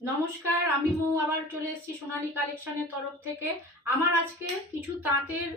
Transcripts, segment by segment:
নমস্কার, আমি মৌ আবার চলে এসেছি সোনালী কালেকশনের তরফ থেকে। আমার আজকে কিছু তাঁতের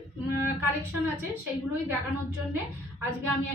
কালেকশন আছে, সেইগুলোই দেখানোর জন্যে আজকে আমি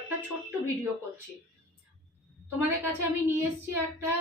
একটা ছোট্ট ভিডিও করছি। তোমাদের কাছে আমি নিয়ে এসেছি একটা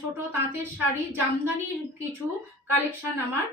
ছোট তাঁতের শাড়ি, জামদানির কিছু কালেকশন আমার।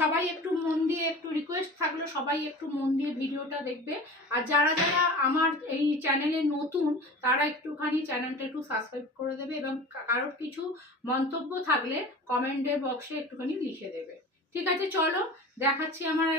সবাই একটু মন দিয়ে, একটু রিকোয়েস্ট থাকলো সবাই একটু মন দিয়ে ভিডিওটা দেখবে। আর যারা যারা আমার এই চ্যানেলে নতুন তারা একটুখানি চ্যানেলটা একটু সাবস্ক্রাইব করে দেবে, এবং কারোর কিছু মন্তব্য থাকলে কমেন্টের বক্সে একটুখানি লিখে দেবে। ঠিক আছে, চলো দেখাচ্ছি আমার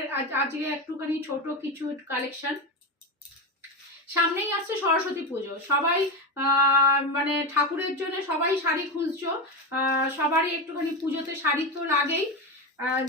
আজকে একটুখানি ছোট কিছু কালেকশন। সামনেই আসছে সরস্বতী পুজো, সবাই মানে ঠাকুরের জন্য সবাই শাড়ি খুঁজছো। সবারই একটুখানি পুজোতে শাড়ি তো লাগেই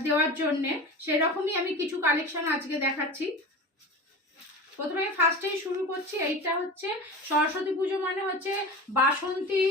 দেওয়ার জন্যে, সেরকমই আমি কিছু কালেকশন আজকে দেখাচ্ছি। প্রথমে ফার্স্টেই শুরু করছি। এইটা হচ্ছে সরস্বতী পুজো মানে হচ্ছে বাসন্তী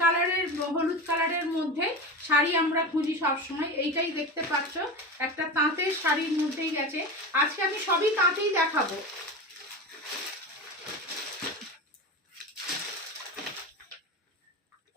কালারের, হলুদ কালারের মধ্যে শাড়ি আমরা খুঁজি সবসময়। এইটাই দেখতে পাচ্ছ, একটা তাঁতের শাড়ির মধ্যেই গেছে। আজকে আমি সবই তাঁতেই দেখাবো।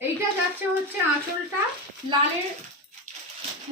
এইটা যাচ্ছে হচ্ছে আঁচলটা লালের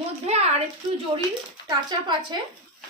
মধ্যে আর একটু জরির টাচাপ আছে,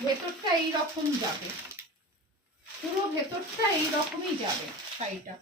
ভেতরটা এইরকম যাবে, পুরো ভেতরটা এইরকমই যাবে শাড়িটা।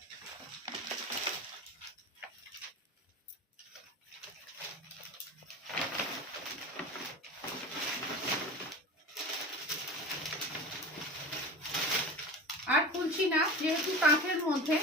আর খুলছি না, যেহেতু তাঁতের মধ্যে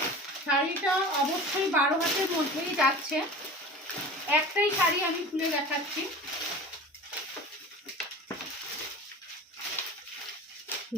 শাড়িটা অবশ্যই 12 হাতের মধ্যেই যাচ্ছে। একটাই শাড়ি আমি খুলে দেখাচ্ছি।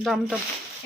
দামটা,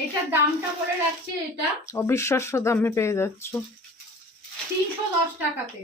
এটার দামটা বলে রাখছি, এটা অবিশ্বাস্য দামে পেয়ে যাচ্ছ 310 টাকাতে।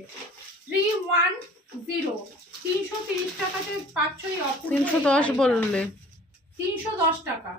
310, 330 টাকাতে পাচ্ছ এই অপূর্ব। 310 বললে 310 টাকা,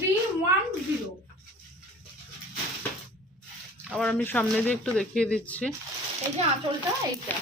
310। আবার আমি সামনে দিয়ে একটু দেখিয়ে দিচ্ছি। এই যে আঁচলটা, এইটা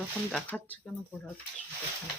যখন দেখাচ্ছে কেন ঘোরাচ্ছে তখন।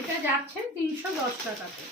এটা যাচ্ছে 310 টাকাতে।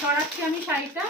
সরাচ্ছি আমি শাড়িটা।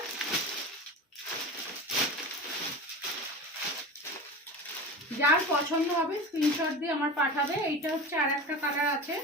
যার পছন্দ হবে স্ক্রিনশট দিয়ে আমার পাঠাবে। এইটা হচ্ছে আর একটা কালার আছে,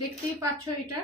দেখতেই পাচ্ছ। এটা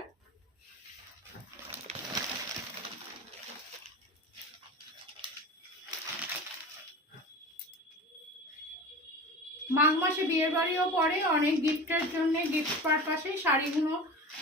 মাঘ মাসে বিয়ের বাড়িও পরে, অনেক গিফটের জন্য, গিফট পারপাসে শাড়িগুলো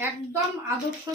একদম আদর্শ